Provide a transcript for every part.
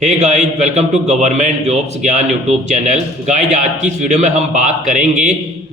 Hey guys, welcome to government jobs Gyan YouTube channel. Guys, आज की इस वीडियो में हम बात करेंगे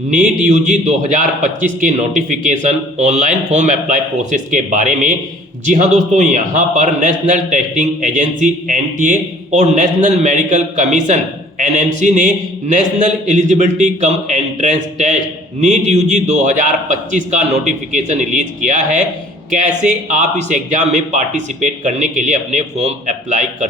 नीट यूजी 2025 के notification online form apply process के बारे में। जी हाँ दोस्तों, यहाँ पर नेशनल टेस्टिंग एजेंसी एनटीए और नेशनल मेडिकल कमीशन एनएमसी ने national eligibility cum entrance test NEET UG 2025 का नोटिफिकेशन रिलीज किया है। कैसे आप इस एग्जाम में पार्टिसिपेट करने के लिए अपने फॉर्म अप्लाई कर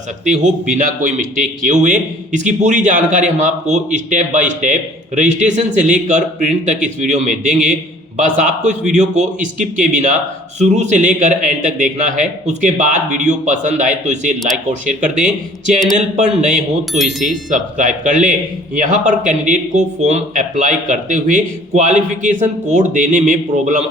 सकते हो बिना कोई मिस्टेक किए हुए, इसकी पूरी जानकारी हम आपको स्टेप बाय स्टेप रजिस्ट्रेशन से लेकर प्रिंट तक इस वीडियो में देंगे। बस आपको इस वीडियो को स्किप के बिना शुरू से लेकर एंड तक देखना है। उसके बाद वीडियो पसंद आए तो इसे लाइक और शेयर कर दें। चैनल पर नए हो तो इसे सब्सक्राइब कर लें। यहाँ पर कैंडिडेट को फॉर्म अप्लाई करते हुए क्वालिफिकेशन कोड देने में प्रॉब्लम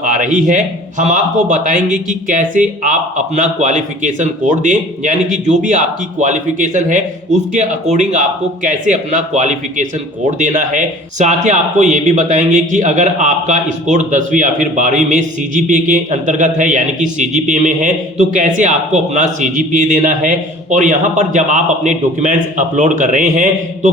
आ रही है। हम आपको बताएंगे कि कैसे आप अपना क्वालिफिकेशन कोड दें, यानी कि जो भी आपकी क्वालिफिकेशन है उसके अकॉर्डिंग आपको कैसे अपना क्वालिफिकेशन कोड देना है। साथ ही आपको ये भी बताएंगे कि अगर आपका स्कोर 10वीं या फिर 12वीं में सीजीपीए के अंतर्गत है, यानी कि सीजीपीए में है, तो कैसे आपको अपना सीजीपीए देना है। और यहाँ पर जब आप अपने डॉक्यूमेंट्स अपलोड कर रहे हैं तो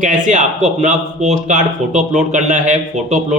कैसे आपको अपना पोस्ट कार्ड फोटो अपलोड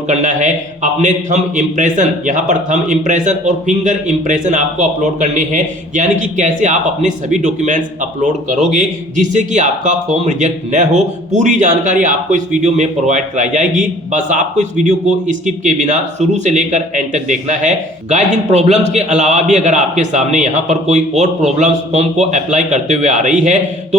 करना है, अपने थंब इंप्रेशन, यहाँ पर थंब इंप्रेशन और फिंगर इंप्रेशन आपको अपलोड करने हैं। यानी कि कैसे आप अपने सभी डॉक्यूमेंट्स अपलोड करोगे जिससे कि आपका फॉर्म रिजेक्ट न हो। पूरी जानकारी आपको इस वीडियो में प्रोवाइड कराई जाएगी। बस आपको इस वीडियो को स्किप के बिना शुरू से लेकर एंड तक देखना है। गाइस, इन प्रॉब्लम्स के अलावा भी अगर आपके सामने यहाँ पर कोई और प्रॉब्लम्स फॉर्म को अप्लाई करते हुए आ रही है तो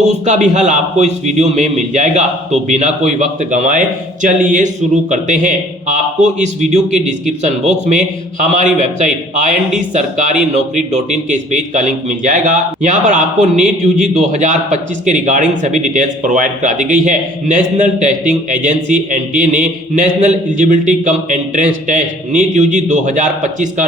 उसका भी हल आपको इस वीडियो में मिल जाएगा। तो बिना कोई वक्त गंवाए चलिए शुरू करते हैं। आपको इस वीडियो के डिस्क्रिप्शन बॉक्स में हमारी वेबसाइट IND-sarkari-naukri.in के इस पेज का लिंक मिल जाएगा। यहाँ पर आपको नीट यूजी 2025 के रिगार्डिंग सभी डिटेल्स प्रोवाइड करा दी गई है। नेशनल टेस्टिंग एजेंसी एनटीए ने national eligibility cum entrance test NEET UG 2025 का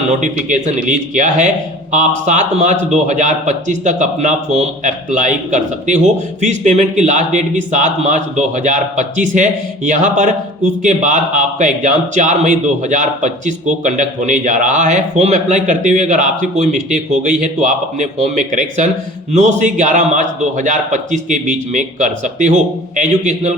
नोटिफिकेशन रिलीज किया है। आप 7 मार्च 2025 तक अपना फॉर्म अप्लाई कर सकते हो। फीस पेमेंट की लास्ट डेट भी 7 मार्च 2025 है। यहाँ पर उसके बाद आपका एग्जाम 4 मई 2025 को कंडक्ट होने जा रहा है। फॉर्म अप्लाई करते हुए अगर आपसे कोई मिस्टेक हो गई है तो आप अपने फॉर्म में करेक्शन 9 से 11 मार्च 2025 के बीच में कर सकते हो। एजुकेशनल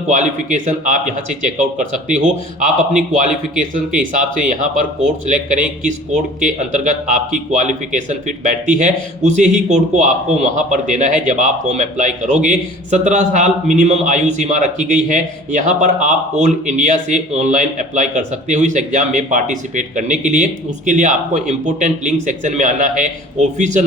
क्वालिफिकेशन आप यहाँ से चेकआउट कर सकते हो। आप अपनी क्वालिफिकेशन के हिसाब से यहाँ पर कोड सिलेक्ट करें, किस कोड के अंतर्गत आपकी क्वालिफिकेशन फिट बैठती है उसे ही कोड को आपको वहां पर देना है जब आप फॉर्म अप्लाई करोगे। 17 साल मिनिमम आयु सीमा रखी गई है। यहां पर आप ऑल इंडिया से ऑनलाइन अप्लाई कर सकते हो इस एग्जाम में पार्टिसिपेट करने के लिए। उसके लिए आपको इंपोर्टेंट लिंक सेक्शन में आना है। ऑफिशियल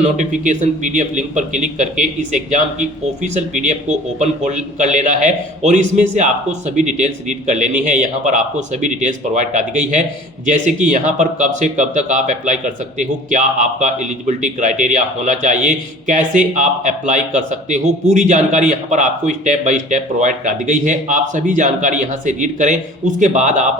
नोटिफिकेशन पीडीएफ लिंक पर क्लिक करके इस एग्जाम की ऑफिशियल पीडीएफ को ओपन कर लेना है और इसमें से आपको सभी डिटेल्स रीड कर लेनी है। यहाँ पर आपको सभी डिटेल्स प्रोवाइड कर दी गई है, जैसे कि यहाँ पर कब से कब तक आप अप्लाई कर सकते हो, क्या आपका एलिजिबिलिटी क्राइटेरिया होना चाहिए, कैसे आप अप्लाई कर सकते हो। पूरी जानकारी यहाँ पर आपको स्टेप बाय स्टेप प्रोवाइड कर दी गई है। आप सभी जानकारी यहाँ से रीड करें, उसके बाद आप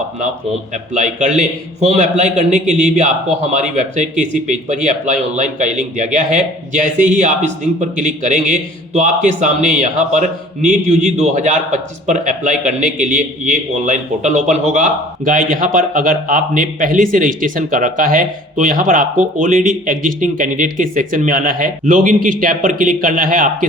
अपना फॉर्म अप्लाई कर लें। फॉर्म अप्लाई करने के लिए भी आपको हमारी वेबसाइट के इसी पेज पर ही अप्लाई ऑनलाइन का लिंक दिया गया है। जैसे ही आप इस लिंक पर क्लिक करेंगे तो आपके सामने यहाँ पर नीट यूजी 2025 पर अप्लाई करने के लिए ये ऑनलाइन पोर्टल ओपन होगा। गाइस, यहाँ पर अगर आपने पहले से रजिस्ट्रेशन कर रखा है तो यहाँ पर आपको ऑलरेडी एग्जिस्टिंग कैंडिडेट के सेक्शन में आना है। लॉगिन की स्टेप पर क्लिक करना है। आपके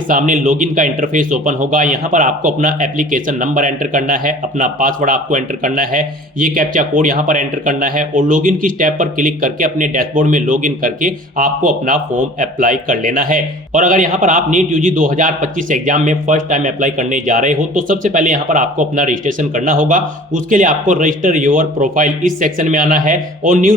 सामने लॉगिन का इंटरफेस ओपन होगा। यहाँ पर आपको अपना एप्लीकेशन नंबर एंटर करना है, अपना पासवर्ड आपको एंटर करना है, ये कैप्चा कोड यहाँ पर एंटर करना है और लॉगिन की स्टेप पर क्लिक करके अपने डैशबोर्ड में लॉगिन करके आपको अपना फॉर्म अप्लाई कर लेना है। और अगर यहाँ पर आप नीट यूजी 2025 एग्जाम में फर्स्ट टाइम अप्लाई करने जा रहे हो तो सबसे पहले यहाँ पर आपको अपना रजिस्ट्रेशन करना होगा। उसके लिए आपको रजिस्टर योर प्रोफाइल इस सेक्शन में आना है और न्यू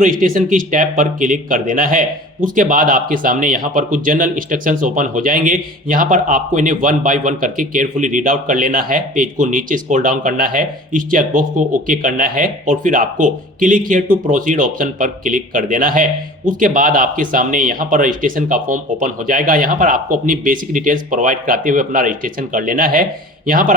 रजिस्ट्रेशन की स्टेप पर क्लिक कर देना है। उसके बाद आपके सामने यहाँ पर कुछ जनरल इंस्ट्रक्शंस ओपन हो जाएंगे। यहाँ पर आपको इन्हें 1 बाय 1 करके केयरफुली रीड आउट कर लेना है। पेज को नीचे स्क्रॉल डाउन करना है, इस चेक बॉक्स को ओके करना है और फिर आपको click here to proceed option पर क्लिक कर देना है। उसके बाद आपके सामने यहाँ पर रजिस्ट्रेशन का फॉर्म ओपन हो जाएगा। यहाँ पर आपको अपनी बेसिक डिटेल्स प्रोवाइड कराते हुए अपना रजिस्ट्रेशन कर लेना है। यहाँ पर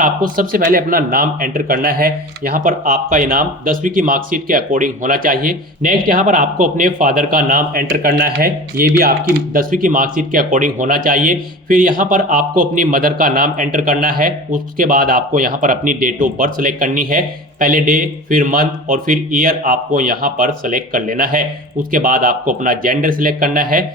आपको सबसे पहले अपना नाम एंटर करना है। यहाँ पर आपका इनाम 10वीं की मार्कशीट के अकॉर्डिंग होना चाहिए। नेक्स्ट यहाँ पर आपको अपने फादर का नाम एंटर करना है, ये भी आपकी 10वीं की मार्कशीट के अकॉर्डिंग होना चाहिए। फिर यहाँ पर आपको अपनी मदर का नाम एंटर करना है। उसके बाद आपको यहाँ पर अपनी डेट ऑफ बर्थ सेलेक्ट करनी है। पहले डे, फिर मंथ और फिर ईयर आपको यहाँ पर सेलेक्ट कर लेना है। उसके बाद आपको अपना जेंडर सेलेक्ट करना है।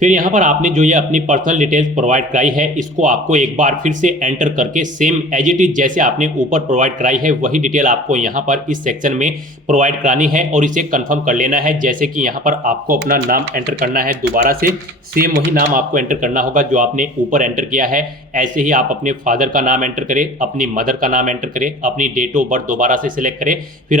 फिर यहाँ पर आपने जो ये अपनी पर्सनल डिटेल्स प्रोवाइड कराई है इसको आपको एक बार फिर से एंटर करके सेम एज इट इज जैसे आपने ऊपर प्रोवाइड कराई है वही डिटेल आपको यहाँ पर इस सेक्शन में प्रोवाइड करानी है और इसे कंफर्म कर लेना है। जैसे कि यहाँ पर आपको अपना नाम एंटर करना है, दोबारा से सेम वही नाम आपको एंटर करना होगा जो आपने ऊपर एंटर किया है। ऐसे ही आप अपने फादर का नाम एंटर करें, अपनी मदर का नाम एंटर करें, अपनी डेट ऑफ बर्थ दोबारा से सिलेक्ट करें, फिर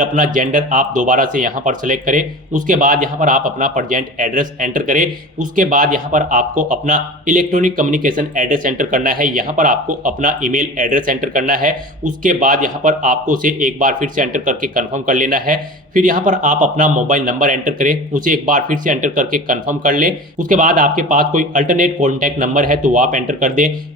अपना जेंडर आप दोबारा से यहाँ पर सिलेक्ट करें। उसके बाद यहाँ पर आप अपना प्रेजेंट एड्रेस एंटर करें। उसके बाद यहाँ पर आपको अपना इलेक्ट्रॉनिक कम्युनिकेशन एड्रेस एंटर करना है। यहाँ पर आपको अपना ईमेल एड्रेस एंटर करना है। उसके बाद यहाँ पर आपको उसे एक बार फिर से एंटर करके कंफर्म कर लेना है। फिर यहाँ पर आप अपना मोबाइल नंबर एंटर करें, उसे एक बार फिर से एंटर करके कंफर्म कर लें। उसके बाद आपके पास कोई अल्टरनेट कॉन्टैक्ट नंबर है तो वो आप एंटर कर दें,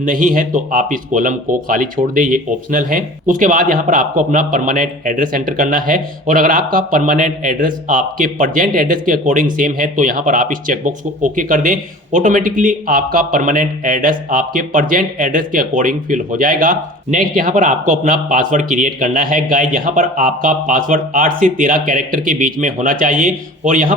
नहीं है तो आप इस कॉलम को खाली छोड़ दें, ये ऑप्शनल है। उसके बाद यहाँ पर आपको अपना परमानेंट एड्रेस एंटर करना है और अगर आपका परमानेंट एड्रेस आपके प्रेजेंट एड्रेस के अकॉर्डिंग सेम है तो यहाँ पर आप इस चेकबॉक्स को ओके कर दें। ऑटोमेटिकली आपका परमानेंट एड्रेस आपके प्रेजेंट एड्रेस के अकॉर्डिंग फिल हो जाएगा। नेक्स्ट यहाँ पर आपको अपना पासवर्ड क्रिएट करना है। गाइस यहाँ पर आपका पासवर्ड 8 से 13 कैरेक्टर के बीच में होना चाहिए और यहाँ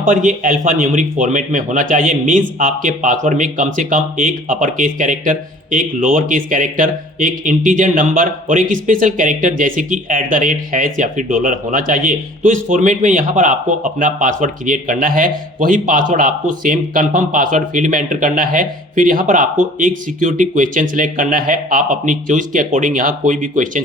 पर ये अल्फा न्यूमेरिक फॉर्मेट में होना चाहिए। मींस आपके पासवर्ड में कम से कम एक अपर केस कैरेक्टर, एक लोअर केस कैरेक्टर, एक इंटीजर नंबर और एक स्पेशल कैरेक्टर जैसे कि @ या फिर डॉलर होना चाहिए। तो इस फॉर्मेट में यहाँ पर आपको अपना पासवर्ड क्रिएट करना है। वही पासवर्ड आपको सेम कंफर्म पासवर्ड फील्ड में एंटर करना है। फिर यहाँ पर आपको एक सिक्योरिटी क्वेश्चन सिलेक्ट करना है। आप अपनी चॉइस के अकॉर्डिंग यहाँ कोई भी क्वेश्चन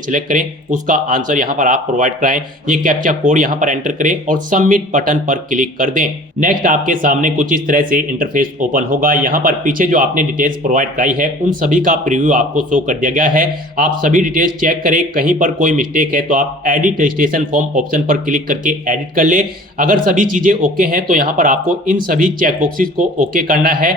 सिलेक्ट करें, उसका आंसर यहाँ पर आप प्रोवाइड कराएं। ये कैप्चा कोड यहाँ पर एंटर करें और सबमिट बटन पर क्लिक कर दें। नेक्स्ट आपके सामने कुछ इस तरह से इंटरफेस ओपन होगा। यहाँ पर पीछे जो आपने डिटेल्स प्रोवाइड कराई है उन सभी का प्रीव्यू आपको शो कर दिया गया है। आप सभी डिटेल्स चेक करें, कहीं पर कोई मिस्टेक है तो आप एडिट रजिस्ट्रेशन फॉर्म ऑप्शन पर क्लिक करके एडिट कर ले। अगर सभी चीजें ओके हैं तो यहाँ पर आपको इन सभी चेकबॉक्सेस को ओके करना है।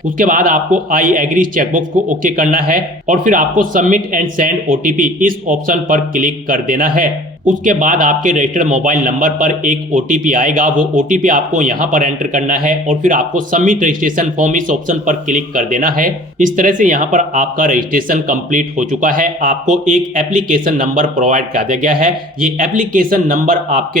उसके बाद आपको आई एग्री चेकबॉक्स को ओके करना है और फिर आपको सबमिट एंड सेंड ओटीपी इस ऑप्शन पर क्लिक कर देना है। उसके बाद आपके रजिस्टर्ड मोबाइल नंबर पर एक ओटीपी आएगा, वो ओटीपी आपको यहाँ पर एंटर करना है और फिर आपको सबमिट रजिस्ट्रेशन फॉर्म इस ऑप्शन पर क्लिक कर देना है। इस तरह से यहाँ पर आपका रजिस्ट्रेशन कंप्लीट हो चुका है। आपको एक एप्लीकेशन नंबर प्रोवाइड कर दिया गया है। ये एप्लीकेशन नंबर आपके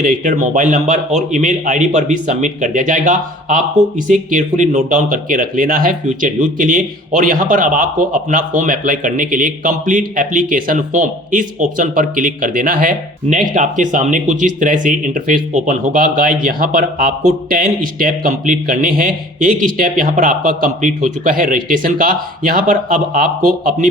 रजिस्टर्ड मोबाइल नंबर और ईमेल आईडी पर भी सबमिट कर दिया जाएगा। आपको इसे केयरफुली नोट डाउन करके रख लेना है फ्यूचर यूज के लिए। और यहाँ पर अब आपको अपना फॉर्म अप्लाई करने के लिए कंप्लीट एप्लीकेशन फॉर्म इस ऑप्शन पर क्लिक कर देना है। नेक्स्ट आपके सामने कुछ इस तरह से इंटरफेस ओपन होगा। गाइस यहाँ पर आपको 10 स्टेप कंप्लीट करने हैं। एक स्टेप यहाँ पर आपका कंप्लीट हो चुका है रजिस्ट्रेशन का। यहाँ पर अब आपको अपनी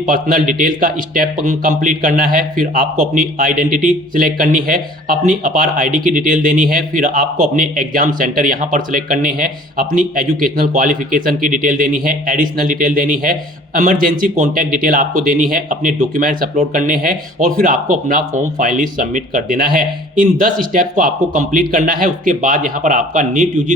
पर्सनल डिटेल का स्टेप कंप्लीट करना है। फिर आपको अपनी आइडेंटिटी सिलेक्ट करनी है, अपनी अपार आईडी की डिटेल देनी है, फिर आपको अपने एग्जाम सेंटर यहाँ पर सिलेक्ट करने हैं, अपनी एजुकेशनल क्वालिफिकेशन की डिटेल देनी है, एडिशनल डिटेल देनी है, इमरजेंसी कॉन्टैक्ट डिटेल आपको देनी है, अपने डॉक्यूमेंट्स अपलोड करने हैं और फिर आपको अपना फॉर्म फाइनली सबमिट कर देना है। इन 10 स्टेप्स को आपको कंप्लीट करना है। उसके बाद यहाँ पर आपका नीट यूजी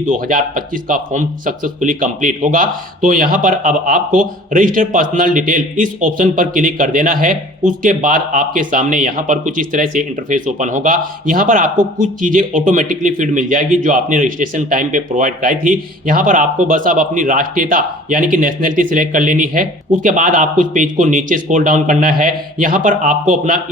2025 का फॉर्म सक्सेसफुली कंप्लीट होगा। तो यहाँ पर अब आपको रजिस्टर पर्सनल डिटेल इस ऑप्शन पर क्लिक कर देना है। उसके बाद आपके सामने यहाँ पर कुछ इस तरह से इंटरफेस ओपन होगा। यहाँ पर आपको कुछ चीजें ऑटोमेटिकली फीड मिल जाएगी जो आपने रजिस्ट्रेशन टाइम पे प्रोवाइड कराई थी। यहाँ पर आपको बस अब अपनी राष्ट्रीयता यानी कि नेशनलिटी सिलेक्ट कर लेनी है। उसके बाद आपको इस पेज को नीचे स्क्रॉल डाउन करना है। यहाँ पर आपको अपना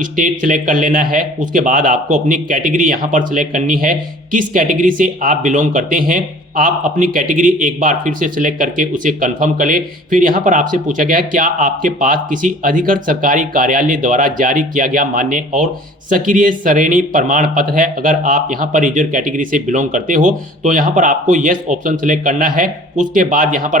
स्टेट सिलेक्ट कर लेना है। उसके बाद आपको अपनी कैटेगरी यहाँ पर सिलेक्ट करनी है, किस कैटेगरी से आप बिलोंग करते हैं। आप अपनी कैटेगरी एक बार फिर से सिलेक्ट करके उसे कंफर्म करें। फिर यहाँ पर आपसे पूछा गया क्या आपके पास किसी अधिकृत सरकारी कार्यालय द्वारा जारी किया गया मान्य और सक्रिय श्रेणी प्रमाण पत्र है। अगर आप यहाँ पर रिजर्व कैटेगरी से बिलोंग करते हो तो यहाँ पर आपको यस ऑप्शन सिलेक्ट करना है। उसके बाद यहाँ पर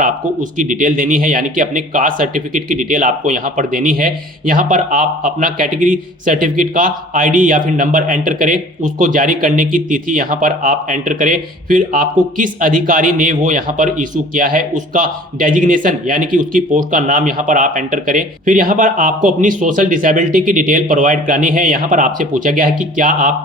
आपको उसकी डिटेल देनी है, यानी कि अपने कास्ट सर्टिफिकेट की डिटेल आपको यहाँ पर देनी है। यहाँ पर आप अपना कैटेगरी सर्टिफिकेट का आईडी या फिर नंबर एंटर करें, उसको जारी करने की तिथि यहाँ पर आप एंटर करें। फिर आपको किस अधिकारी ने वो यहाँ पर इशू किया है उसका डेजिग्नेशन यानी कि उसकी पोस्ट का नाम यहाँ पर आप एंटर करें। फिर यहाँ पर आपको अपनी सोशल डिसेबिलिटी की डिटेल प्रोवाइड करानी है। यहाँ पर आपसे पूछा गया है कि क्या आप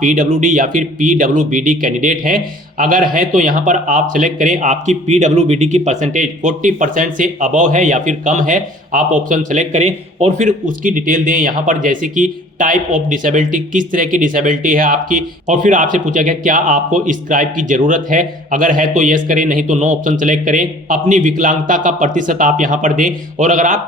पीडब्ल्यूडी या फिर पीडब्ल्यूबीडी कैंडिडेट हैं। अगर है तो यहाँ पर आप सिलेक्ट करें आपकी पीडब्ल्यूबीडी की परसेंटेज 40% से अबव है या फिर कम है, आप ऑप्शन सेलेक्ट करें और फिर उसकी डिटेल दें यहाँ पर, जैसे कि टाइप ऑफ डिसेबिलिटी, किस तरह की डिसेबिलिटी है आपकी, और फिर आपसे पूछा गया क्या आपको स्क्राइब की जरूरत है, अगर है तो यस करें, नहीं तो नो ऑप्शन सेलेक्ट करें। अपनी विकलांगता का प्रतिशत आप यहां पर दें और अगर आप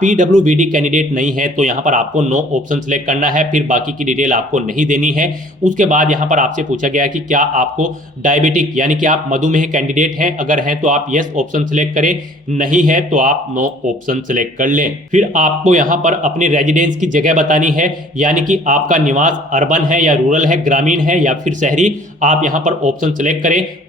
पीडब्ल्यूबीडी कैंडिडेट नहीं है तो यहां पर आपको नो ऑप्शन सेलेक्ट करना है, फिर बाकी की डिटेल आपको नहीं देनी है। उसके बाद यहां पर आपसे पूछा गया है कि क्या आपको डायबिटिक यानी कि आप मधुमेह कैंडिडेट हैं, अगर है तो आप यस ऑप्शन सेलेक्ट करें, नहीं है तो आप नो ऑप्शन सेलेक्ट कर लें। फिर आपको यहां पर अपने रेजिडेंस की जगह बतानी है, यानी कि आपका निवास अर्बन है या रूरल है, ग्रामीण है या फिर शहरी, आप यहां पर ऑप्शन सेलेक्ट करें।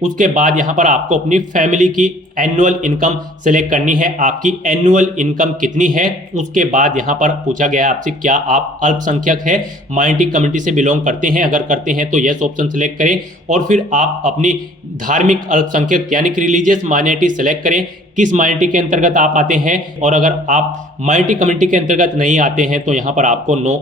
उसके बाद यहां पर आपको अपनी फैमिली की एनुअल इनकम सेलेक्ट करनी है, आपकी एनुअल इनकम कितनी है। उसके बाद यहां पर पूछा गया है आपसे क्या आप अल्पसंख्यक है, माइनॉरिटी कम्युनिटी से बिलोंग करते हैं, अगर करते हैं तो यस ऑप्शन सेलेक्ट करें और फिर आप अपनी धार्मिक अल्पसंख्यक यानी कि रिलीजियस माइनॉरिटी सेलेक्ट करें, किस माइनॉरिटी के अंतर्गत आप आते हैं, और अगर आप माइनॉरिटी कम्युनिटी के अंतर्गत नहीं आते हैं तो यहां पर आपको नो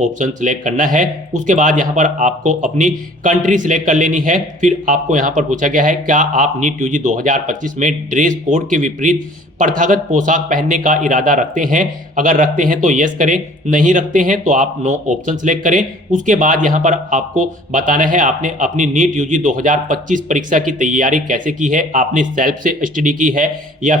ऑप्शन सेलेक्ट करना है। उसके बाद यहां पर आपको अपनी कंट्री सिलेक्ट कर लेनी है। फिर आपको यहां पर पूछा गया है क्या आप नीट यूजी 2025 में ड्रेस कोड के विपरीत प्रथागत पोशाक पहनने का इरादा रखते हैं, अगर रखते हैं तो यस करें, नहीं रखते हैं तो आप नो ऑप्शन सेलेक्ट करें। उसके बाद यहां पर आपको बताना है आपने अपनी नीट यूजी 2025 परीक्षा की तैयारी कैसे की है, आपने सेल्फ से स्टडी की है या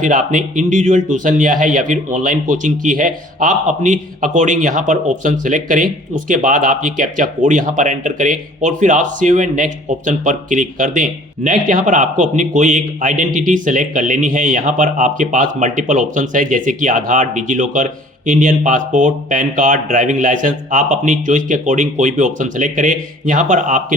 फिर आपने इंडिविजुअल ट्यूशन लिया है या फिर ऑनलाइन कोचिंग की है, आप अपनी अकॉर्डिंग यहां पर ऑप्शन सेलेक्ट करें। उसके बाद आप ये कैप्चा कोड यहां पर एंटर करें और फिर आप सेव एंड नेक्स्ट ऑप्शन पर क्लिक कर दें। नेक्स्ट यहां पर आपको अपनी कोई एक आइडेंटिटी सेलेक्ट कर लेनी है। यहां पर आपके पास मल्टीपल ऑप्शंस है, जैसे कि Aadhaar, DigiLocker, Indian passport, PAN card, driving licence, आप अपनी चॉइस के अकॉर्डिंग कोई भी ऑप्शन सेलेक्ट करें। यहां पर आपके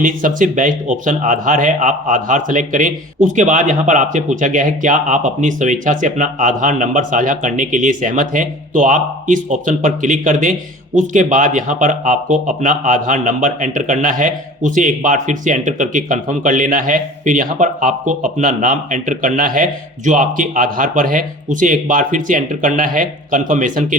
लिए सबसे बेस्ट ऑप्शन आधार है, आप आधार सेलेक्ट करें। उसके बाद यहां पर आपसे पूछा गया है क्या आप अपनी स्वेच्छा से अपना आधार नंबर साझा करने के लिए सहमत हैं, तो आप इस ऑप्शन पर क्लिक कर दें। उसके बाद यहां पर आपको अपना आधार नंबर एंटर करना है, उसे एक बार फिर से एंटर करके कंफर्म कर लेना है। फिर यहां पर आपको अपना नाम एंटर करना है जो आपके आधार पर है, उसे एक बार फिर से एंटर करना है कंफर्मेशन के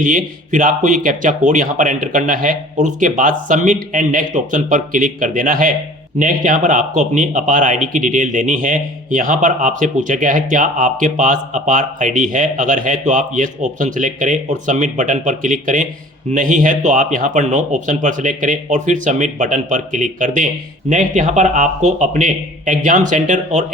लिए। फिर आपको ये कैप्चा कोड यहां पर एंटर करना है और उसके बाद सबमिट एंड नेक्स्ट ऑप्शन पर क्लिक कर देना है। नेक्स्ट यहाँ पर आपको अपनी अपार आईडी की डिटेल देनी है। यहाँ पर आपसे पूछा गया है क्या आपके पास अपार आईडी है, अगर है तो आप यस ऑप्शन सेलेक्ट करें और सबमिट बटन पर क्लिक करें, नहीं है तो आप यहाँ पर नो ऑप्शन पर सिलेक्ट करें और फिर सबमिट बटन पर क्लिक कर दें। नेक्स्ट यहाँ पर आपको अपने एग्जाम सेंटर और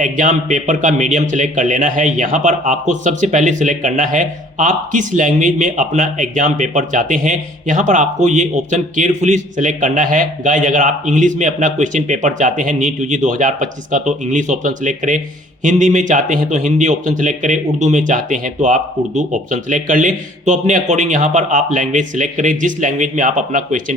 एग्जाम पेपर का मीडियम सेलेक्ट कर लेना है। यहाँ पर आपको सबसे पहले सिलेक्ट करना है आप किस लैंग्वेज में अपना एग्जाम पेपर चाहते हैं। यहाँ पर आपको ये ऑप्शन केयरफुली सेलेक्ट करना है। गाइज अगर आप इंग्लिश में अपना क्वेश्चन पेपर चाहते हैं नीट यूजी 2025 का तो इंग्लिश ऑप्शन सेलेक्ट करें, हिंदी में चाहते हैं तो हिंदी ऑप्शन सेलेक्ट करें, उर्दू में चाहते हैं तो आप उर्दू ऑप्शन सेलेक्ट कर लें। तो अपने अकॉर्डिंग यहाँ पर आप लैंग्वेज सेलेक्ट करें जिस लैंग्वेज में आप अपना क्वेश्चन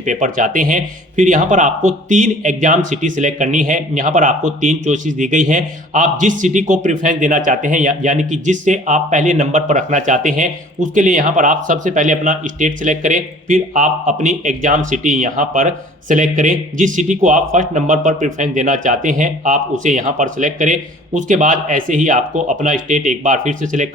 पेपर चाहते हैं। फिर यहाँ पर आपको 3 एग्जाम सिटी सिलेक्ट करनी है। यहाँ पर आपको 3 चॉइसेस दी गई हैं। आप जिस सिटी को प्रेफरेंस देना चाहते हैं यानी कि जिससे आप पहले नंबर पर रखना चाहते हैं उसके लिए यहाँ पर आप सबसे पहले अपना स्टेट सेलेक्ट करें, फिर आप अपनी एग्जाम सिटी यहाँ पर सेलेक्ट करें। जिस सिटी को आप फर्स्ट नंबर पर प्रेफरेंस देना चाहते हैं आप उसे यहाँ पर सेलेक्ट करें। उसके बाद ऐसे ही आपको अपना स्टेट एक बार फिर से सिलेक्ट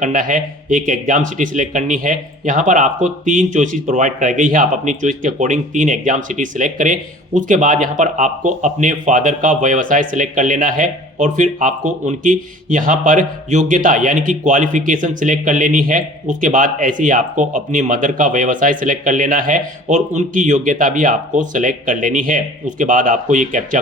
करना है, एक एग्जाम सिटी सिलेक्ट करनी है। यहाँ पर आपको 3 चॉइसेस प्रोवाइड कराई गई है, आप अपनी चॉइस के अकॉर्डिंग 3 एग्जाम सिटी सिलेक्ट करें। उसके बाद यहाँ पर आपको अपने फादर का व्यवसाय सिलेक्ट कर लेना है और फिर आपको उनकी यहाँ पर योग्यता यानी कि क्वालिफिकेशन सिलेक्ट कर लेनी है। उसके बाद ऐसे ही आपको अपनी मदर का व्यवसाय सिलेक्ट कर लेना है और उनकी योग्यता भी आपको सिलेक्ट कर लेनी है। उसके बाद आपको ये कैप्चा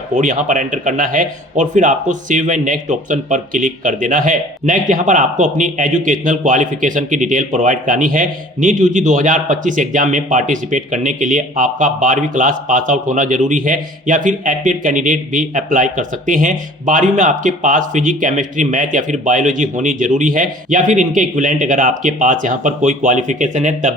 कोड यहाँ पर एंटर करना है और फिर आपको सेव एंड नेक्स्ट ऑप्शन पर क्लिक कर देना है। नेक्स्ट यहाँ पर आपको अपनी एजुकेशनल क्वालिफिकेशन की डिटेल प्रोवाइड करानी है। नीट यूजी 2025 एग्जाम में पार्टिसिपेट करने के लिए आपका 12वीं क्लास पास आउट होना जरूरी है या फिर एपीएड कैंडिडेट भी अप्लाई कर सकते हैं। 12वीं में आपके पास फिजिक्स, केमिस्ट्री, मैथ या फिर बायोलॉजी होनी जरूरी है या फिर इनके इक्विवेलेंट अगर आपके पास यहाँ पर कोई क्वालिफिकेशन है तब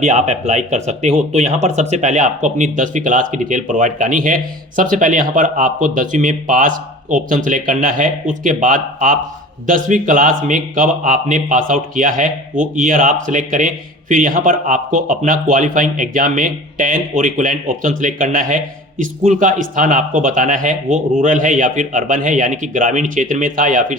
भी आप अप्लाई कर सकते हो। तो यहाँ पर सबसे पहले आपको अपनी 10वीं क्लास की डिटेल प्रोवाइड करानी है। सबसे पहले यहाँ पर आपको 10वीं में पास ऑप्शन सेलेक्ट करना है। उसके बाद आप 10वीं क्लास में कब आपने पास आउट किया है वो ईयर आप सिलेक्ट करें। फिर यहाँ पर आपको अपना क्वालिफाइंग एग्जाम में 10th और इक्विवेलेंट ऑप्शन सेलेक्ट करना है। स्कूल का स्थान आपको बताना है वो रूरल है या फिर अर्बन है यानी कि ग्रामीण क्षेत्र में था या फिर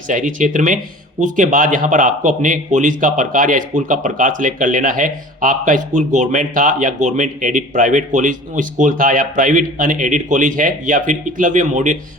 शहरी क्षेत्र में। उसके बाद यहाँ पर आपको अपने कॉलेज का प्रकार या स्कूल का प्रकार सिलेक्ट कर लेना है। आपका स्कूल गवर्नमेंट था या government added private college school था या प्राइवेट अनएडिड कॉलेज है या फिर एकलव्य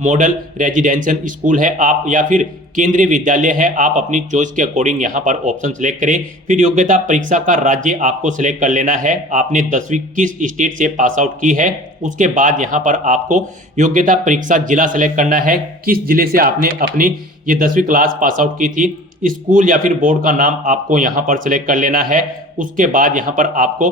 मॉडल रेजिडेंशियल स्कूल है आप या फिर केंद्रीय विद्यालय है, आप अपनी चॉइस के अकॉर्डिंग यहाँ पर ऑप्शन सिलेक्ट करें। फिर योग्यता परीक्षा का राज्य आपको सिलेक्ट कर लेना है, आपने 10वीं किस स्टेट से पास आउट की है। उसके बाद यहाँ पर आपको योग्यता परीक्षा जिला सेलेक्ट करना है, किस जिले से आपने अपनी ये 10वीं क्लास पास आउट की थी। स्कूल या फिर बोर्ड का नाम आपको यहाँ पर सिलेक्ट कर लेना है। उसके बाद यहाँ पर आपको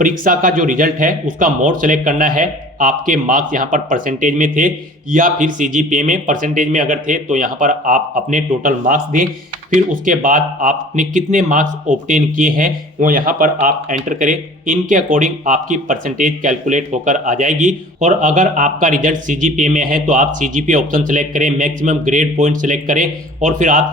परीक्षा का जो रिजल्ट है उसका मोड सेलेक्ट करना है, आपके मार्क्स यहाँ पर परसेंटेज में थे या फिर सीजीपीए में। परसेंटेज में अगर थे तो यहाँ पर आप अपने टोटल मार्क्स दें। फिर उसके बाद आपने कितने मार्क्स ऑब्टेन किए हैं वो यहाँ पर आप एंटर करें, इनके अकॉर्डिंग आपकी परसेंटेज कैलकुलेट होकर आ जाएगी। और अगर आपका रिजल्ट सीजीपीए में है तो आप सीजीपीए ऑप्शन सेलेक्ट करें, मैक्सिमम ग्रेड पॉइंट सेलेक्ट करें और फिर आप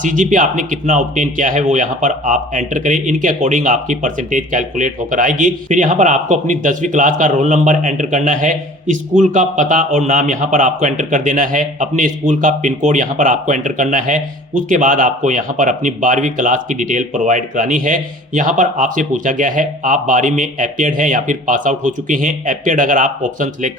सीजीपीए आपने कितना ऑब्टेन किया है वो यहाँ पर आप एंटर करें, इनके अकॉर्डिंग आपकी परसेंटेज कैलकुलेट होकर आएगी। फिर यहाँ पर आपको अपनी 10वीं क्लास का रोल नंबर एंटर करना है, स्कूल का पता और नाम यहाँ पर आपको एंटर कर देना है, अपने स्कूल का पिन कोड यहाँ पर आपको एंटर करना है। उसके बाद आपको यहाँ पर अपनी 12वीं क्लास की डिटेल प्रोवाइड करानी है। यहाँ पर आपसे पूछा गया है आप 12वीं में अपीयर्ड हैं या फिर पास आउट हो चुके हैं। अपीयर्ड अगर आप ऑप्शन सेलेक्ट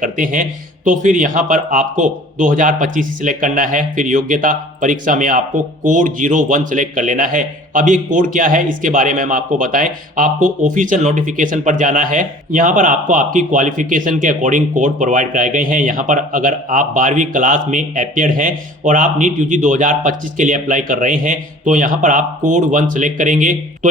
करते हैं तो फिर यहाँ पर आपको 2025 सिलेक्ट करना है। फिर योग्यता परीक्षा में आपको कोड 01 सेलेक्ट कर लेना है। अब ये कोड क्या है इसके बारे में हम आपको बताएं, आपको ऑफिशियल नोटिफिकेशन पर जाना है। यहाँ पर आपको आपकी क्वालिफिकेशन के अकॉर्डिंग कोड प्रोवाइड कराए गए हैं। यहाँ पर अगर आप 12वीं क्लास में अपीयर्ड हैं और आप नीट यूजी 2025 के लिए अप्लाई कर रहे हैं तो यहाँ पर आप कोड 1 सेलेक्ट करेंगे। तो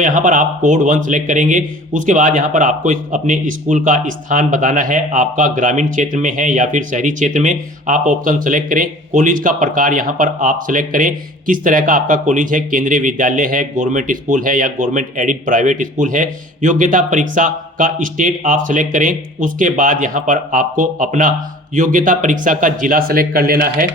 यहाँ पर आप कोड 1 सेलेक्ट करेंगे। उसके बाद यहाँ पर आपको अपने स्कूल का स्थान बताना है, आपका ग्रामीण क्षेत्र में है या फिर शहरी क्षेत्र में, आप ऑप्शन सेलेक्ट करें। कॉलेज का प्रकार यहाँ पर आप सेलेक्ट करें, किस तरह का आपका कॉलेज है, केंद्रीय विद्यालय है, गवर्नमेंट स्कूल है या गवर्नमेंट एडिड प्राइवेट स्कूल है। योग्यता परीक्षा का स्टेट आप सेलेक्ट करें। उसके बाद यहाँ पर आपको अपना योग्यता परीक्षा का जिला सेलेक्ट कर लेना है।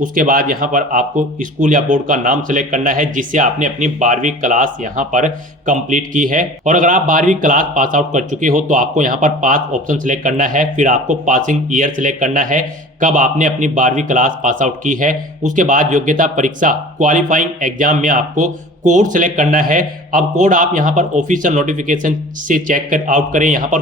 उसके बाद यहाँ पर आपको स्कूल या बोर्ड का नाम सेलेक्ट करना है जिससे आपने अपनी 12वीं क्लास यहाँ पर कंप्लीट की है। और अगर आप 12वीं क्लास पास आउट कर चुके हो तो आपको यहाँ पर पास ऑप्शन सेलेक्ट करना है। फिर आपको पासिंग ईयर सेलेक्ट करना है, कब आपने अपनी 12वीं क्लास पास आउट की है। उसके बाद योग्यता परीक्षा क्वालिफाइंग एग्जाम में आपको कोड सेलेक्ट करना है। अब कोड आप यहाँ पर ऑफिशियल नोटिफिकेशन से चेक कर आउट करें। यहाँ पर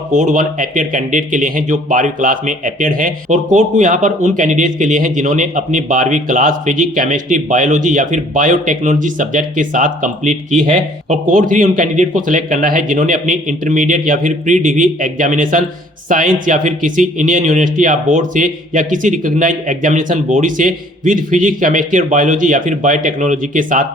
कोड 1 अपीयर्ड कैंडिडेट के लिए है जो 12वीं क्लास में अपीयर्ड है और कोड 2 यहाँ पर उन कैंडिडेट्स के लिए है जिन्होंने अपनी 12वीं क्लास फिजिक्स, केमिस्ट्री, बायोलॉजी या फिर बायोटेक्नोलॉजी सब्जेक्ट के साथ कंप्लीट की है। और कोड 3 उन कैंडिडेट को सिलेक्ट करना है जिन्होंने अपनी इंटरमीडिएट या फिर प्री डिग्री एग्जामिनेशन साइंस या फिर किसी इंडियन यूनिवर्सिटी या बोर्ड से या किसी रिकॉग्नाइज्ड एग्जामिनेशन बॉडी से विद फिजिक्स, केमिस्ट्री और बायोलॉजी या फिर बायोटेक्नोलॉजी के साथ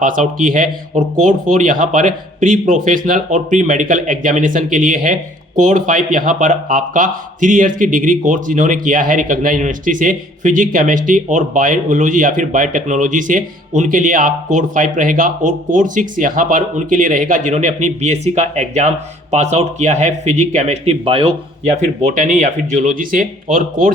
पास आउट की है। और कोड 4 यहाँ पर प्री प्रोफेशनल और प्री मेडिकल एग्जामिनेशन के लिए है। कोड 5 यहाँ पर आपका 3 इयर्स की डिग्री कोर्स जिन्होंने किया है रिकॉग्नाइज्ड यूनिवर्सिटी से फिजिक्स, केमिस्ट्री और बायोलॉजी या फिर बायोटेक्नोलॉजी से, उनके लिए आप कोड 5 रहेगा। और कोड 6 यहाँ पर उनके लिए रहेगा जिन्होंने अपनी बीएससी का एग्जाम पास आउट किया है फिजिक्स, केमिस्ट्री, बायो या फिर बोटनी या फिर जियोलॉजी से। और कोड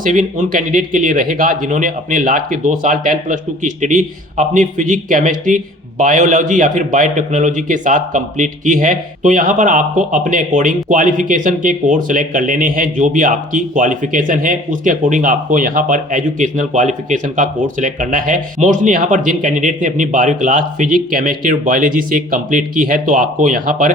7 उन कैंडिडेट के लिए रहेगा जिन्होंने अपने लास्ट के 2 साल 10+2 की स्टडी अपनी फिजिक्स, केमिस्ट्री, बायोलॉजी या फिर बायोटेक्नोलॉजी के साथ कंप्लीट की है। तो यहाँ पर आपको अपने अकॉर्डिंग क्वालिफिकेशन के कोड सेलेक्ट कर लेने हैं। जो भी आपकी क्वालिफिकेशन है उसके अकॉर्डिंग आपको यहाँ पर एजुकेशनल क्वालिफिकेशन का कोड सेलेक्ट करना है। मोस्टली यहाँ पर जिन कैंडिडेट ने अपनी 12वीं क्लास फिजिक्स, केमिस्ट्री और बायोलॉजी से कंप्लीट की है तो आपको यहाँ पर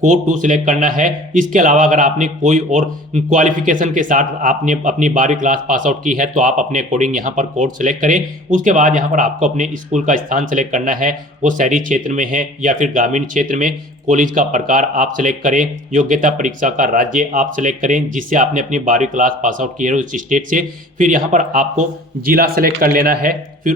कोड 2 सिलेक्ट करना है। इसके अलावा अगर आपने कोई और क्वालिफिकेशन के साथ आपने अपनी 12वीं क्लास पास आउट की है तो आप अपने अकॉर्डिंग यहाँ पर कोड सेलेक्ट करें। उसके बाद यहाँ पर आपको अपने स्कूल का स्थान सेलेक्ट करना है, वो शहरी क्षेत्र में है या फिर ग्रामीण क्षेत्र में। कॉलेज का प्रकार आप सिलेक्ट करें, योग्यता परीक्षा का राज्य आप सिलेक्ट करें जिससे आपने अपनी 12वीं क्लास पास आउट की है उस स्टेट से। फिर यहाँ पर आपको जिला सेलेक्ट कर लेना है। फिर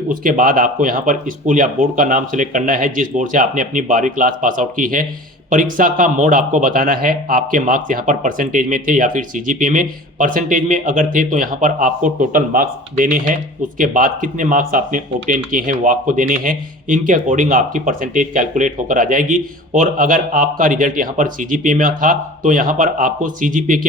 उसके बाद आपको यहाँ पर स्कूल या बोर्ड का नाम सेलेक्ट करना है जिस बोर्ड से आपने अपनी 12वीं क्लास पास आउट की है। परीक्षा का मोड आपको बताना है, आपके मार्क्स यहाँ पर परसेंटेज में थे या फिर सीजीपीए में। परसेंटेज में अगर थे तो यहाँ पर आपको टोटल मार्क्स देने हैं, उसके बाद कितने मार्क्स आपने ऑब्टेन किए हैं वो आपको देने हैं। इनके अकॉर्डिंग आपकी परसेंटेज कैलकुलेट होकर आ जाएगी। और अगर आपका रिजल्ट यहाँ पर सीजीपीए में था तो यहाँ पर आपको सीजीपीए की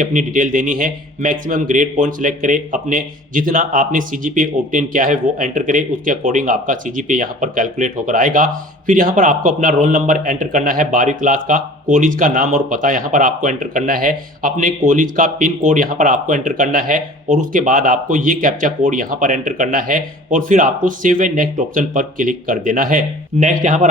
अपनी डिटेल देनी है। मैक्सिमम ग्रेड पॉइंट सेलेक्ट करें, अपने जितना आपने सीजीपीए ऑब्टेन किया है वो एंटर करें, उसके अकॉर्डिंग आपका सीजीपीए यहाँ पर कैलकुलेट होकर आएगा। फिर यहाँ पर आपको अपना रोल नंबर एंटर करना है 12वीं क्लास का। कॉलेज का नाम और पता यहाँ पर आपको एंटर करना है, अपने कॉलेज का पिन कोड यहाँ पर आपको एंटर करना है और उसके बाद आपको ये कैप्चा कोड यहाँ पर एंटर करना है और फिर आपको सेव एंड नेक्स्ट ऑप्शन पर क्लिक कर देना है। नेक्स्ट यहाँ पर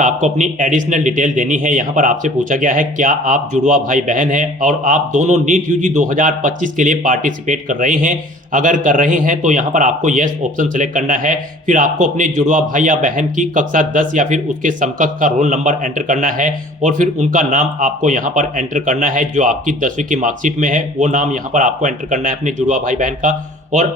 आपको अपनी एडिशनल डिटेल देनी है। यहाँ पर आपसे पूछा गया है क्या आप जुड़वा भाई बहन हैं और आप दोनों नीट यूजी 2025 के लिए पार्टिसिपेट कर रहे हैं। अगर कर रहे हैं तो यहाँ पर आपको यस ऑप्शन सेलेक्ट करना है। फिर आपको अपने जुड़वा भाई या बहन की कक्षा 10 या फिर उसके समकक्ष का रोल नंबर एंटर करना है और फिर उनका नाम आपको यहाँ पर एंटर करना है। जो आपकी 10वीं की मार्कशीट में है वो नाम यहाँ पर आपको एंटर करना है अपने जुड़वा भाई बहन का। और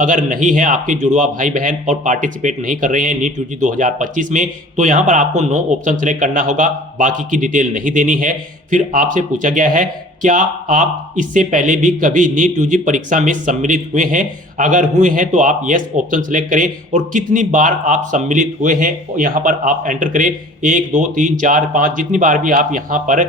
अगर नहीं है आपके जुड़वा भाई बहन और पार्टिसिपेट नहीं कर रहे हैं नीट यूजी 2025 में, तो यहाँ पर आपको नो ऑप्शन सेलेक्ट करना होगा, बाकी की डिटेल नहीं देनी है। फिर आपसे पूछा गया है क्या आप इससे पहले भी कभी नीट यूजी परीक्षा में सम्मिलित हुए हैं। अगर हुए हैं तो आप यस ऑप्शन सेलेक्ट करें और कितनी बार आप सम्मिलित हुए हैं यहाँ पर आप एंटर करें, 1 2 3 4 5 जितनी बार भी आप यहाँ पर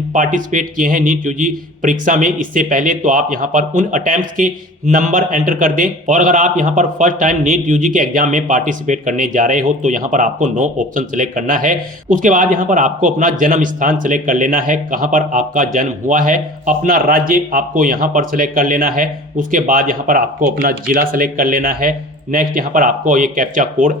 पार्टिसिपेट किए हैं नीट यूजी परीक्षा में इससे पहले, तो आप यहाँ पर उन अटेम्प्ट्स के नंबर एंटर कर दें। और अगर आप यहाँ पर फर्स्ट टाइम नीट यूजी के एग्जाम में पार्टिसिपेट करने जा रहे हो तो यहाँ पर आपको नो ऑप्शन सेलेक्ट करना है। उसके बाद यहाँ पर आपको अपना जन्म स्थान सेलेक्ट कर लेना है, कहाँ पर आपका जन्म हुआ है। अपना राज्य आपको यहाँ पर सेलेक्ट कर लेना है। उसके बाद यहाँ पर आपको अपना जिला सेलेक्ट कर लेना है। नेक्स्ट यहाँ पर आपको ये कैप्चा कोड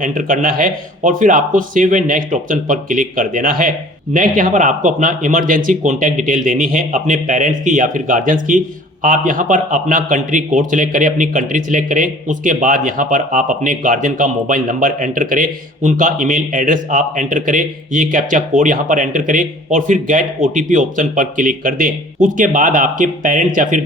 एंटर करना है और फिर आपको सेव एंड नेक्स्ट ऑप्शन पर क्लिक कर देना है। नेक्स्ट यहाँ पर आपको अपना इमरजेंसी कॉन्टैक्ट डिटेल देनी है अपने पेरेंट्स की या फिर गार्जियंस की। आप यहाँ पर अपना कंट्री कोड सेलेक्ट करें, अपनी कंट्री सेलेक्ट करें। उसके बाद यहाँ पर आप अपने गार्जियन का मोबाइल नंबर एंटर करें, उनका ईमेल एड्रेस आप एंटर करें, ये कैप्चा कोड यहाँ पर एंटर करें और फिर गेट ओटीपी ऑप्शन पर क्लिक कर दें। उसके बाद आपके पेरेंट्स या फिर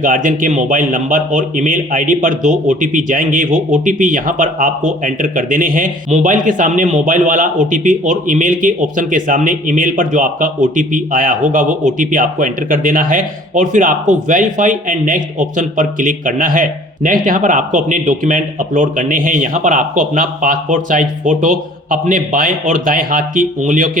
गार्जियन के मोबाइल नंबर और ईमेल आईडी पर 2 ओटीपी जाएंगे। वो ओटीपी यहाँ पर आपको एंटर कर देने हैं। मोबाइल के सामने मोबाइल वाला ओटीपी और ईमेल के ऑप्शन के सामने ईमेल पर जो आपका ओटीपी आया होगा वो ओटीपी आपको एंटर कर देना है और फिर आपको वेरीफाई एंड नेक्स्ट ऑप्शन पर क्लिक करना है। नेक्स्ट यहाँ पर आपको अपने डॉक्यूमेंट अपलोड करने हैं। यहाँ पर आपको अपना पासपोर्ट साइज फोटो, अपने बाएं और दाएं हाथ की उंगलियों के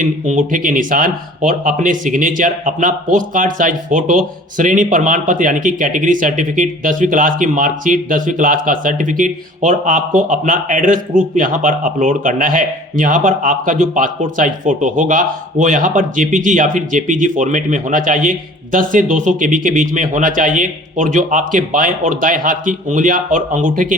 अंगूठे के निशान और अपने सिग्नेचर, अपना पोस्ट कार्ड साइज फोटो, श्रेणी प्रमाण पत्र यानी कि कैटेगरी सर्टिफिकेट, 10वीं क्लास की मार्कशीट, 10वीं क्लास का सर्टिफिकेट और आपको अपना एड्रेस प्रूफ यहाँ पर अपलोड करना है। यहाँ पर आपका जो पासपोर्ट साइज फोटो होगा वो यहाँ पर जेपीजी या फिर जेपीजी फॉर्मेट में होना चाहिए, 10 से 200 केबी के बीच में होना चाहिए और जो आपके बाएं और दाएं हाथ की उंगलियां और अंगूठे के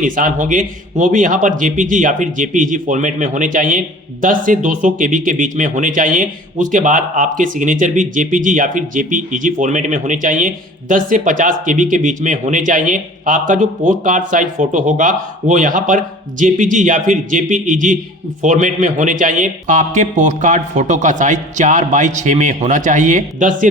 निशान होंगे वो भी यहाँ पर जेपीजी या फिर जेपीईजी फॉर्मेट में होने चाहिए, 10 से 200 केबी के बीच में होने चाहिए। उसके बाद आपके सिग्नेचर भी जेपीजी या फिर जेपीईजी फॉर्मेट में होने चाहिए, 10 से 50 केबी के बीच में होने चाहिए। आपका जो पोस्ट कार्ड साइज फोटो होगा वो यहाँ पर जेपीजी या फिर जेपीईजी फॉर्मेट में होने चाहिए। आपके पोस्ट कार्ड फोटो का साइज 4x6 में होना चाहिए, 10 से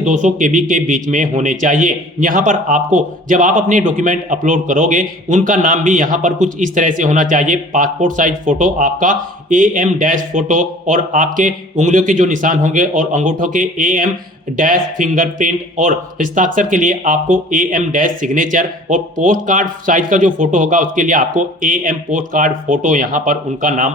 200 केबी के बीच में होने चाहिए। यहाँ पर आपको जब आप अपने डॉक्यूमेंट अपलोड करोगे उनका नाम भी यहाँ पर कुछ इस तरह से होना चाहिए। पासपोर्ट साइज फोटो आपका AM डैश फोटो और आपके उंगलियों के जो निशान होंगे और अंगूठों के AM डैश फिंगरप्रिंट और हस्ताक्षर के लिए आपको AM डैश सिग्नेचर और पोस्ट कार्ड साइज का जो फोटो होगा उसके लिए आपको AM पोस्ट कार्ड फोटो यहाँ पर उनका नाम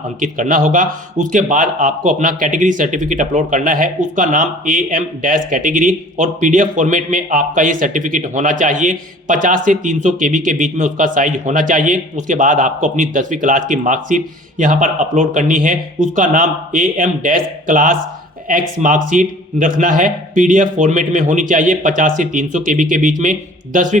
अंकित करना होगा। उसके बाद आपको अपना कैटेगरी सर्टिफिकेट अपलोड करना है, उसका नाम AM डैश कैटेगरी और PDF फॉर्मेट में आपका ये सर्टिफिकेट होना चाहिए, 50 से 300 केबी के बीच में उसका साइज होना चाहिए। उसके बाद आपको अपनी 10वीं क्लास की मार्कशीट यहाँ पर अपलोड करनी है, उसका नाम AM dash class X marksheet रखना है, PDF फॉर्मेट में होनी चाहिए, 50 से 300 केबी के बीच में। 10वीं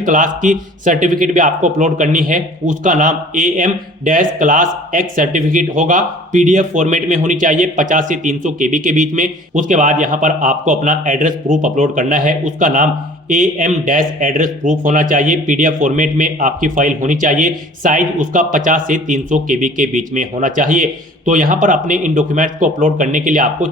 क्लास की सर्टिफिकेट भी आपको अपलोड करनी है, उसका नाम AM dash class X certificate होगा, PDF फॉर्मेट में होनी चाहिए, 50 से 300 केबी के बीच में। उसके बाद यहाँ पर आपको अपना एड्रेस प्रूफ अपलोड करना है, उसका नाम AM डैश एड्रेस प्रूफ होना चाहिए, PDF फॉर्मेट में आपकी फाइल होनी चाहिए, साइज उसका 50 से 300 केबी के बीच में होना चाहिए। तो यहाँ पर अपने इन डॉक्यूमेंट्स को अपलोड करने के लिए आपको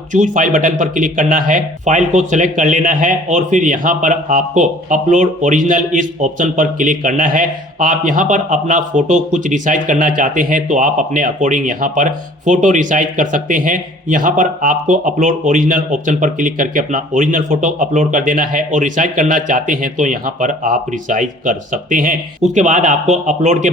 चूज फाइल बटन पर क्लिक करना है, फाइल को सिलेक्ट कर लेना है और फिर यहाँ पर आपको अपलोड ओरिजिनल इस ऑप्शन पर क्लिक करना है। आप यहाँ पर अपना फोटो कुछ रिसाइज करना चाहते हैं तो आप अपने अकॉर्डिंग यहाँ पर फोटो रिसाइज कर सकते हैं। यहाँ पर आपको अपलोड ओरिजिनल ऑप्शन पर क्लिक करके अपना ओरिजिनल फोटो अपलोड कर देना है और रिसाइज करना चाहते हैं तो यहाँ पर आप रिसाइज कर सकते हैं। उसके बाद आपको अपलोड के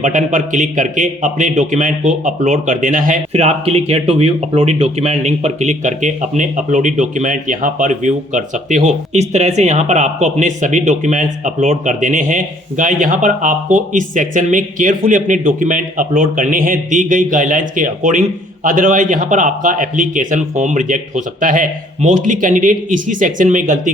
बटन पर क्लिक करके अपने डॉक्यूमेंट को अपलोड कर देना है। फिर आप click here to view uploaded document link पर क्लिक करके अपने अपलोडेड डॉक्यूमेंट यहाँ पर व्यू कर सकते हो। इस तरह से यहाँ पर आपको अपने सभी डॉक्यूमेंट्स अपलोड कर देने हैं। गाइस यहाँ पर आपको इस सेक्शन में केयरफुली अपने डॉक्यूमेंट अपलोड करने हैं, दी गई गाइडलाइंस के अकॉर्डिंग। अदरवाइज यहाँ पर आपका एप्लीकेशन फॉर्म रिजेक्ट हो सकता है। मोस्टली कैंडिडेट इसी सेक्शन में गलती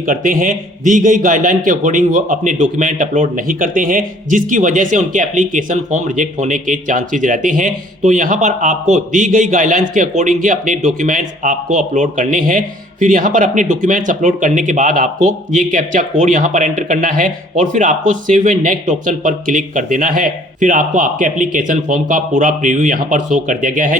करते हैं, दी गई गाइडलाइन के अकॉर्डिंग वो अपने डॉक्यूमेंट अपलोड नहीं करते हैं, जिसकी वजह से उनके एप्लीकेशन फॉर्म रिजेक्ट होने के चांसेस रहते हैं। तो यहाँ पर आपको दी गई गाइडलाइंस के अकॉर्डिंग ही अपने डॉक्यूमेंट्स आपको अपलोड करने हैं। फिर यहाँ पर अपने डॉक्यूमेंट्स अपलोड करने के बाद आपको ये कैप्चा कोड यहाँ पर एंटर करना है और फिर आपको सेव एंड नेक्स्ट ऑप्शन पर क्लिक कर देना है। फिर आपको आपके एप्लीकेशन फॉर्म का पूरा प्रीव्यू यहाँ पर शो कर दिया गया है।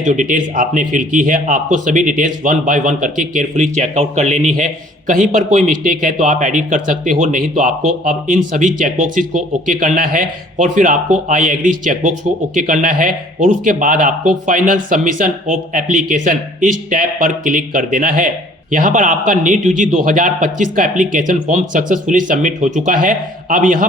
जो डिटेल्स आपने फिल की है आपको सभी डिटेल्स वन बाय वन करके केयरफुली चेकआउट कर लेनी है। कहीं पर कोई मिस्टेक है तो आप एडिट कर सकते हो, नहीं तो आपको अब इन सभी चेकबॉक्सेस को ओके करना है और फिर आपको आई एग्री चेकबॉक्स को ओके करना है और उसके बाद आपको फाइनल सबमिशन ऑफ एप्लीकेशन इस टैब पर क्लिक कर देना है। यहाँ पर आपका नीट यूजी 2025 का एप्लीकेशन फॉर्म सक्सेसफुली सबमिट हो चुका है। अब यहाँ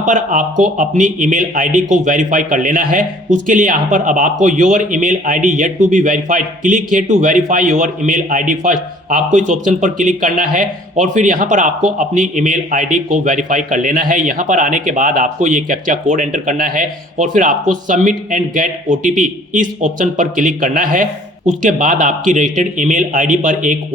पर आपको अपनी ईमेल आईडी को वेरीफाई कर लेना है। उसके लिए यहाँ पर अब आपको your email ID yet to be verified, click here to verify your email ID first, आपको इस ऑप्शन पर क्लिक करना है और फिर यहाँ पर आपको अपनी ईमेल आईडी को वेरीफाई कर लेना है। यहाँ पर आने के बाद आपको ये कैप्चा कोड एंटर करना है और फिर आपको सबमिट एंड गेट ओटीपी इस ऑप्शन पर क्लिक करना है। उसके बाद आपकी रजिस्टर्ड ईमेल आईडी पर एक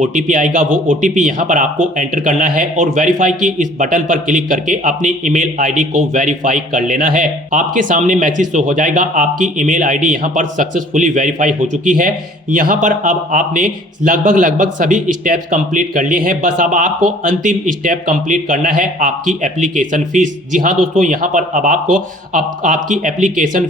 ओटीपी आएगा, वो ओटीपी यहाँ पर आपको एंटर करना है और वेरीफाई की इस बटन पर क्लिक करके अपनी ईमेल आईडी को वेरीफाई कर लेना है। आपके सामने मैसेज शो हो जाएगा, आपकी ईमेल आईडी यहाँ पर सक्सेसफुली वेरीफाई हो चुकी है। यहाँ पर अब आपने लगभग सभी स्टेप्स कंप्लीट कर लिए हैं, बस अब आपको अंतिम स्टेप कंप्लीट करना है, आपकी एप्लीकेशन फीस। जी हाँ दोस्तों, यहाँ पर अब आपको आपकी एप्लीकेशन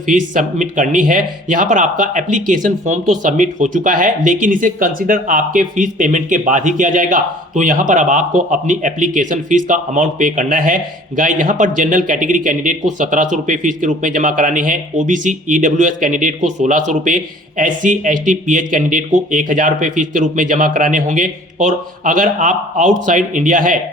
फीस सबमिट करनी है। यहाँ पर आपका एप्लीकेशन फॉर्म तो सबमिट हो चुका है लेकिन इसे कंसीडर आपके फीस पेमेंट के बाद ही किया जाएगा। तो यहां पर अब आपको अपनी एप्लीकेशन फीस का अमाउंट पे करना है। गाइस, यहां पर जनरल कैटेगरी कैंडिडेट को 1700 रुपए फीस के रूप में जमा कराने हैं, ओबीसी ईडब्ल्यूएस कैंडिडेट को 1600 रुपए, एससी एसटी पीएच कैंडिडेट को 1000 रुपए फीस के रूप में जमा कराने होंगे। और अगर आप आउटसाइड इंडिया है,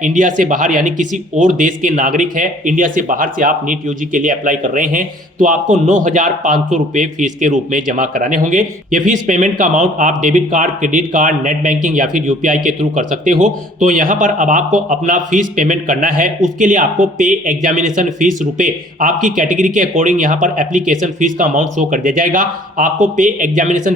इंडिया से बाहर यानी किसी और देश के नागरिक है, इंडिया से बाहर से आप नीट यूजी के लिए अप्लाई कर रहे हैं तो आपको 9500 रुपए फीस के रूप में जमा कराने होंगे। ये फीस पेमेंट का अमाउंट आप debit card, credit card, net banking या फिर यूपीआई के थ्रू कर सकते हो। तो यहाँ पर अब आपको अपना फीस पेमेंट करना है। उसके लिए आपको पे एग्जामिनेशन फीस रुपए आपकी कैटेगरी के अकॉर्डिंग यहाँ पर एप्लीकेशन फीस का अमाउंट शो कर दिया जाएगा। आपको पे एग्जामिनेशन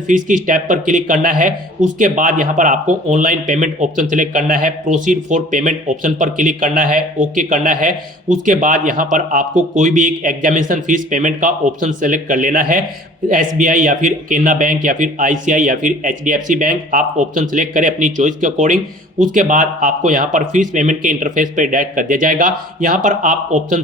फीस की स्टेप पर क्लिक करना है। उसके बाद यहाँ पर आपको ऑनलाइन पेमेंट ऑप्शन सेलेक्ट करना है, प्रोसीड फॉर पेमेंट ऑप्शन पर क्लिक करना है, ओके करना है। उसके बाद यहाँ पर आपको कोई भी एक एग्जामिनेशन फीस पेमेंट का ऑप्शन सेलेक्ट कर लेना है। एसबीआई या फिर केनरा बैंक या फिर आईसीआई या फिर एचडीएफसी बैंक, आप ऑप्शन सेलेक्ट करें अपनी चॉइस के अकॉर्डिंग। उसके बाद आपको यहाँ पर फीस पेमेंट के इंटरफेस पे डायरेक्ट कर दिया जाएगा। यहाँ पर आप ऑप्शन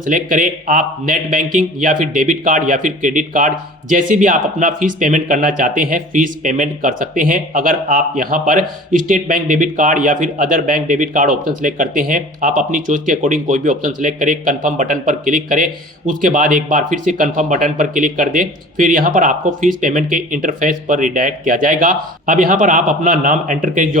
सेलेक्ट करें, आप नेट बैंकिंग या फिर डेबिट कार्ड या फिर क्रेडिट कार्ड, जैसे भी आप अपना फीस पेमेंट करना चाहते हैं फीस पेमेंट कर सकते हैं। अगर आप यहाँ पर स्टेट बैंक डेबिट कार्ड या फिर other bank debit card option select करते हैं, आप अपनी चॉइस के अकॉर्डिंग कोई भी ऑप्शन सेलेक्ट करें, कंफर्म बटन पर क्लिक करें। उसके बाद एक बार फिर से कंफर्म बटन पर क्लिक कर दें, फिर यहाँ पर आपको फीस पेमेंट के इंटरफेस पर रिडायरेक्ट किया जाएगा। अब यहाँ पर आप अपना नाम एंटर करें जो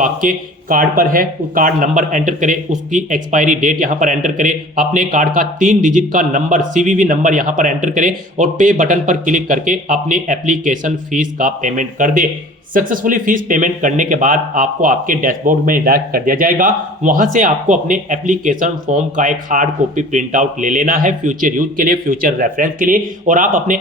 आपके कार्ड पर है, उस कार्ड नंबर एंटर करें, उसकी एक्सपायरी डेट यहाँ पर एंटर करें, अपने कार्ड का 3 डिजिट का नंबर सीवीवी नंबर यहाँ पर एंटर करें और पे बटन पर क्लिक करके अपने एप्लीकेशन फीस का पेमेंट कर दे। सक्सेसफुली फीस पेमेंट करने के बाद आपको आपके डैशबोर्ड में डायरेक्ट कर दिया जाएगा। वहां से आपको अपने एप्लीकेशन फॉर्म का एक हार्ड कॉपी प्रिंट आउट ले लेना है फ्यूचर यूज के लिए, फ्यूचर रेफरेंस के लिए, और आप अपने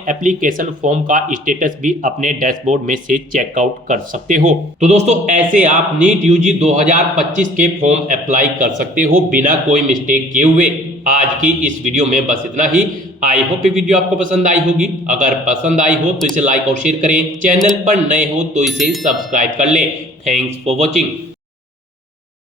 एप्लीकेशन फॉर्म का स्टेटस भी अपने डैशबोर्ड में से चेकआउट कर सकते हो। तो दोस्तों, ऐसे आप नीट यूजी 2025 के फॉर्म अप्लाई कर सकते हो बिना कोई मिस्टेक किए हुए। आज की इस वीडियो में बस इतना ही। आई होप ये वीडियो आपको पसंद आई होगी। अगर पसंद आई हो तो इसे लाइक और शेयर करें, चैनल पर नए हो तो इसे सब्सक्राइब कर लें। Thanks for watching.